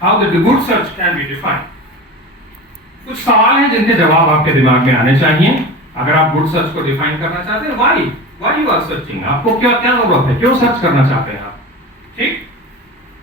how the good search can be defined. कुछ सवाल हैं जिनके जवाब आपके दिमाग में आने चाहिए अगर आप गुड सर्च को डिफाइन करना चाहते हैं. व्हाई यू आर सर्चिंग, आपको क्या जरूरत है, क्यों सर्च करना चाहते हैं आप. ठीक,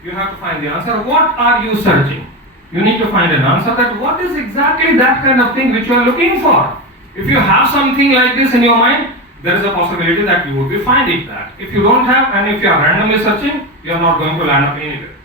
you have to find the answer. What are you searching? You need to find an answer that what is exactly that kind of thing which you are looking for. If you have something like this in your mind, there is a possibility that you will be finding that. If you don't have, and if you are randomly searching, you are not going to land up anywhere.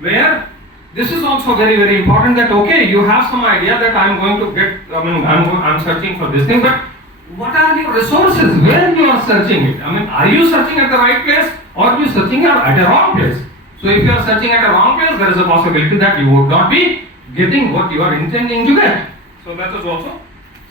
Where this is also very, very important that okay, you have some idea that I am going to get, I'm searching for this thing, but what are your resources? Where you are searching it? Are you searching at the right place or are you searching at a wrong place? So if you are searching at a wrong place, there is a possibility that you would not be getting what you are intending to get. So that is also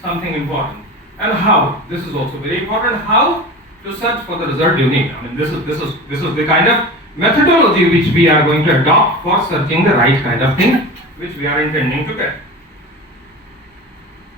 something important. And how? This is also very important. How to search for the result you need. This is the kind of methodology which we are going to adopt for searching the right kind of thing which we are intending to get.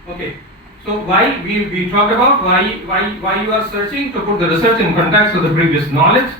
Okay. So why we talked about why you are searching, to put the research in context with the previous knowledge,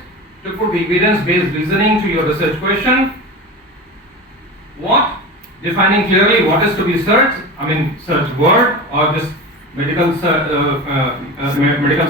to put the evidence-based reasoning to your research question. What? Defining clearly what is to be searched. Search word or this medical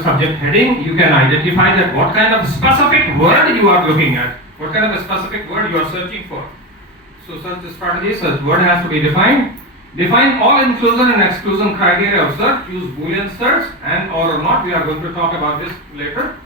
subject heading. You can identify that what kind of specific word you are looking at, what kind of a specific word you are searching for. So search strategy, search word has to be defined. Define all inclusion and exclusion criteria of search. Use Boolean search and or not. We are going to talk about this later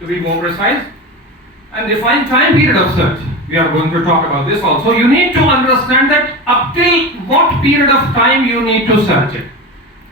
to be more precise. And define time period of search. We are going to talk about this also. You need to understand that up till what period of time you need to search it.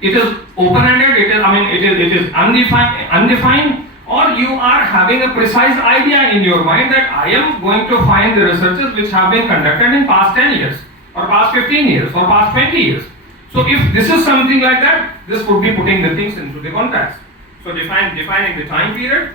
It is open-ended. It is undefined, or you are having a precise idea in your mind that I am going to find the researches which have been conducted in past 10 years. Or past 15 years, or past 20 years. So if this is something like that, this would be putting the things into the context. So defining the time period,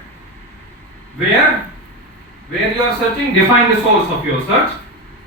where you are searching, define the source of your search.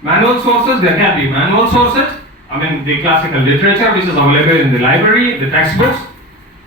Manual sources, there can be manual sources, the classical literature which is available in the library, the textbooks,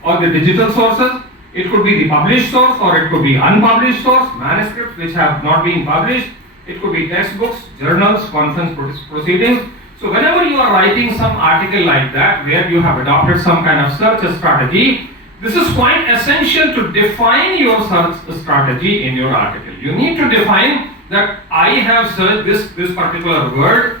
or the digital sources. It could be the published source or it could be unpublished source, manuscripts which have not been published. It could be textbooks, journals, conference proceedings. So whenever you are writing some article like that, where you have adopted some kind of search strategy, this is quite essential to define your search strategy in your article. You need to define that I have searched this particular word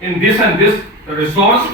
in this and this resource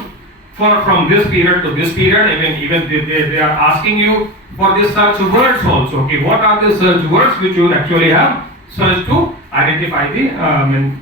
from this period to this period. Even they are asking you for the search words also. Okay, what are the search words which you actually have searched to identify the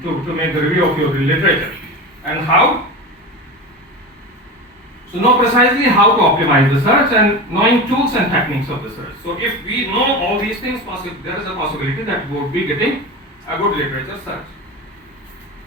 to make the review of your literature, and how. So know precisely how to optimize the search and knowing tools and techniques of the search. So if we know all these things, there is a possibility that we would be getting a good literature search.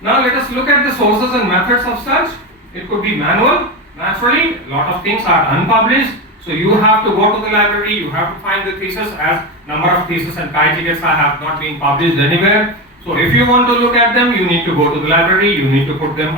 Now let us look at the sources and methods of search. It could be manual. Naturally, a lot of things are unpublished. So you have to go to the library, you have to find the thesis, as number of theses and Kayachikitsa have not been published anywhere. So if you want to look at them, you need to go to the library, you need to put them,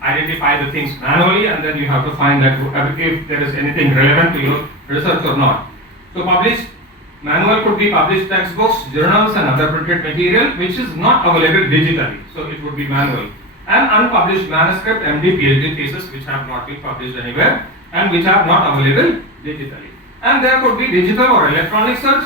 identify the things manually, and then you have to find that if there is anything relevant to your research or not. So manual could be published textbooks, journals and other printed material which is not available digitally. So it would be manual. And unpublished manuscript, MD, PhD thesis which have not been published anywhere and which are not available digitally. And there could be digital or electronic search.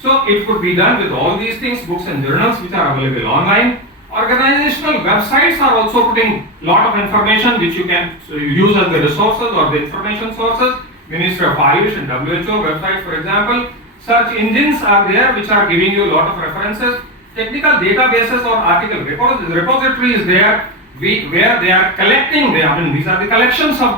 So it could be done with all these things, books and journals which are available online. Organizational websites are also putting a lot of information which you can use as the resources or the information sources. Ministry of Ayush and WHO websites, for example. Search engines are there which are giving you a lot of references. Technical databases or article repository is there where they are collecting. These are the collections of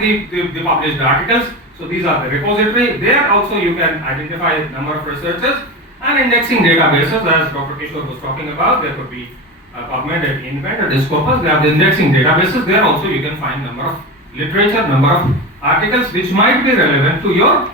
the published articles. So these are the repository. There also you can identify a number of researchers. And indexing databases, as Dr. Kishore was talking about, there could be PubMed, at Invent, at Scopus. They have the indexing databases. There also you can find number of literature, number of articles which might be relevant to your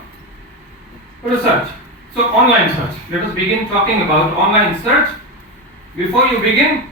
research. So online search. Let us begin talking about online search. Before you begin,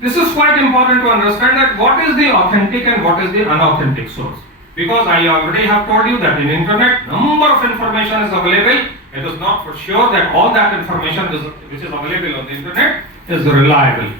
this is quite important to understand that what is the authentic and what is the unauthentic source. Because I already have told you that in internet, number of information is available. It is not for sure that all that information which is available on the internet is reliable.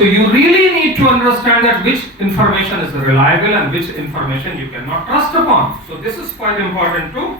So you really need to understand that which information is reliable and which information you cannot trust upon. So this is quite important to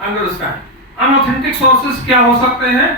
understand. Unauthentic sources क्या हो सकते हैं?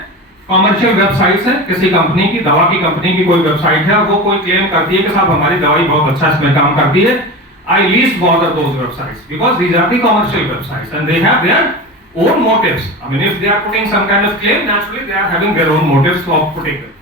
Commercial websites है, किसी company की, दवा की company की कोई वेबसाइट है, वो कोई क्लेम करती है कि साहब हमारी दवाई बहुत अच्छा इसमें काम करती है. I least bother those websites because these are the commercial websites and they have their own motives. I mean, if they are putting some kind of claim, naturally they are having their own motives of putting it.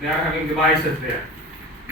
They are having devices there.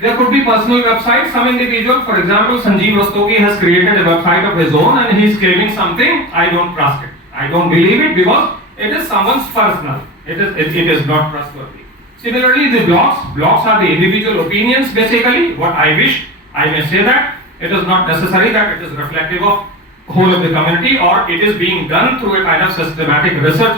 There could be personal websites. Some individual, for example, Sanjeev Rastogi has created a website of his own and he is claiming something. I don't trust it. I don't believe it because it is someone's personal. It is not trustworthy. Similarly, the blogs are the individual opinions basically. What I wish, I may say that. It is not necessary that it is reflective of whole of the community or it is being done through a kind of systematic research,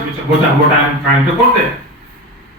what I am trying to put there.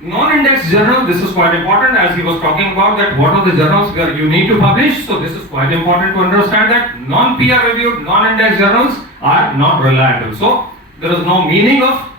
Non-index journal, this is quite important as he was talking about that what are the journals where you need to publish. So this is quite important to understand that non-peer reviewed, non-index journals are not reliable. So there is no meaning of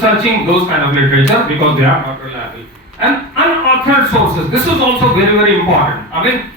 searching those kind of literature because they are not reliable. And unauthored sources, this is also very, very important. I mean,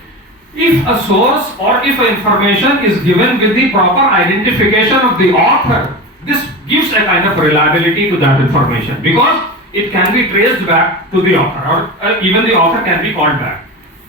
if a source or if information is given with the proper identification of the author, this gives a kind of reliability to that information because it can be traced back to the author or even the author can be called back.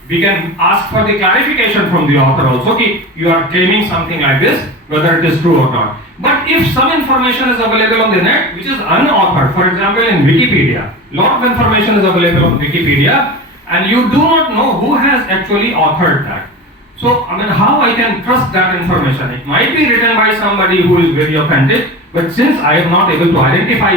We can ask for the clarification from the author also that you are claiming something like this, whether it is true or not. But if some information is available on the net which is unauthored, for example in Wikipedia, lot of information is available on Wikipedia and you do not know who has actually authored that. So, I mean, how I can trust that information? It might be written by somebody who is very authentic, but since I am not able to identify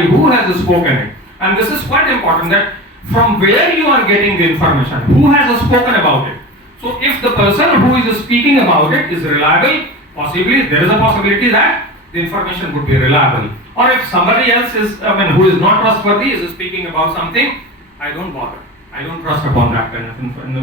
who has spoken it, and this is quite important that from where you are getting the information, who has spoken about it. So, if the person who is speaking about it is reliable, possibly there is a possibility that the information would be reliable. Or if somebody else is, who is not trustworthy is speaking about something, I don't bother. I don't trust upon that kind of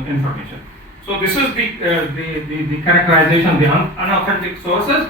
information. So this is the characterization, the unauthentic sources.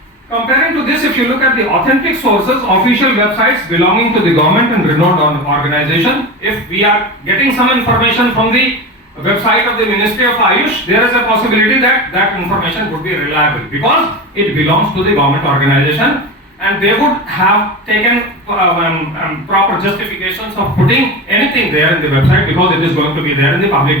Comparing to this, if you look at the authentic sources, official websites belonging to the government and renowned organization, if we are getting some information from the website of the Ministry of Ayush, there is a possibility that that information would be reliable because it belongs to the government organization and they would have taken proper justifications of putting anything there in the website because it is going to be there in the public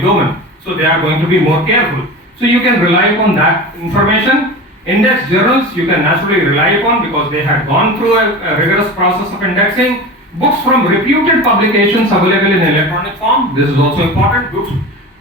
domain. So they are going to be more careful. So you can rely upon that information. Index journals you can naturally rely upon because they had gone through a rigorous process of indexing. Books from reputed publications available in electronic form. This is also important. Books.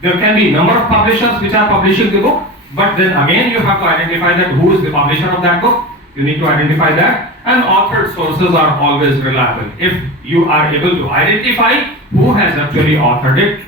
There can be number of publishers which are publishing the book, but then again you have to identify that who is the publisher of that book. You need to identify that, and authored sources are always reliable. If you are able to identify who has actually authored it,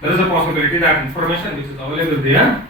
there is a possibility that information which is available there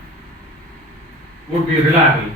would be reliable.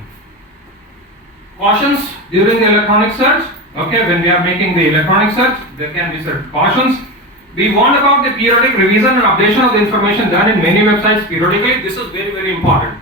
Cautions during the electronic search. Okay, when we are making the electronic search, there can be certain cautions. We warn about the periodic revision and updation of the information done in many websites periodically. This is very, very important.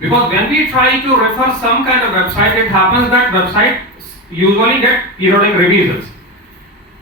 Because when we try to refer some kind of website, it happens that websites usually get periodic revisions.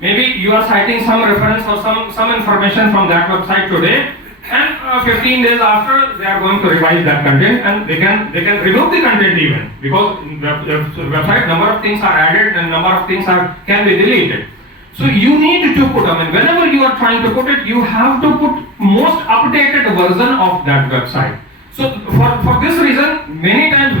Maybe you are citing some reference or some information from that website today, and 15 days after they are going to revise that content, and they can remove the content even because the website number of things are added and number of things can be deleted. So you need to put, whenever you are trying to put it, you have to put most updated version of that website. So for this reason, many times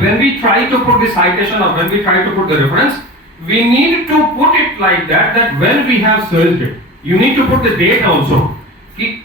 when we try to put the citation or when we try to put the reference, we need to put it like that when we have searched it, you need to put the date also.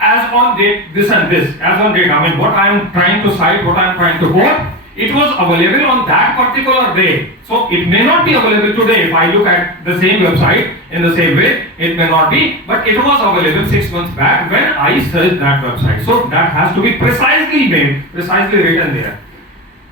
As on date, this and this, as on date, what I am trying to cite, what I am trying to quote, it was available on that particular day. So it may not be available today. If I look at the same website in the same way, it may not be, but it was available 6 months back when I searched that website. So that has to be precisely made, precisely written there.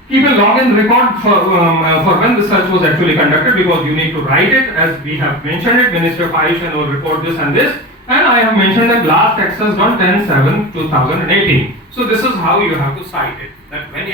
Keep a login record for when the search was actually conducted because you need to write it as we have mentioned it. Minister of Ayush will report this and this. And I have mentioned that last accessed on 10/7/2018. So this is how you have to cite it. That when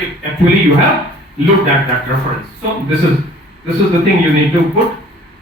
you have looked at that reference. So this is the thing you need to put.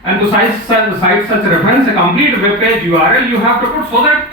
And to cite such reference, a complete web page URL you have to put so that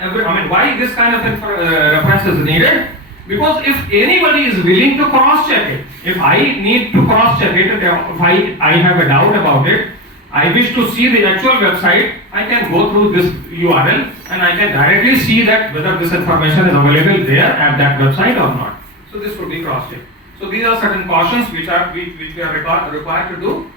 why this kind of reference is needed? Because if anybody is willing to cross check it, if I need to cross check it, if I have a doubt about it, I wish to see the actual website, I can go through this URL and I can directly see that whether this information is available there at that website or not. So this would be cross check. So these are certain cautions which we are required to do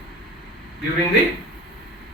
during the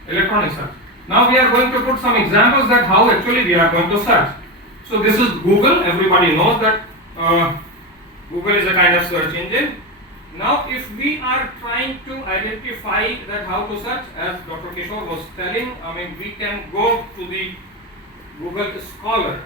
electronic search. Now we are going to put some examples that how actually we are going to search. So this is Google. Everybody knows that Google is a kind of search engine. Now if we are trying to identify that how to search, as Dr. Kishore was telling, I mean we can go to the Google Scholar.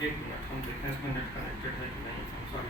I'm sorry.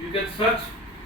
You can search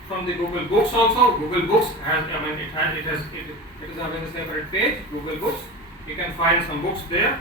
from the Google Books also. Google Books has, I mean, it is having a separate page. Google Books. You can find some books there,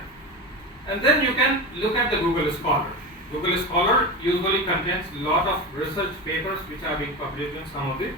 and then you can look at the Google Scholar. Google Scholar usually contains a lot of research papers which are being published in some of the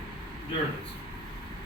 journals.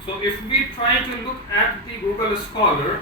So if we try to look at the Google Scholar,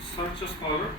search a scholar.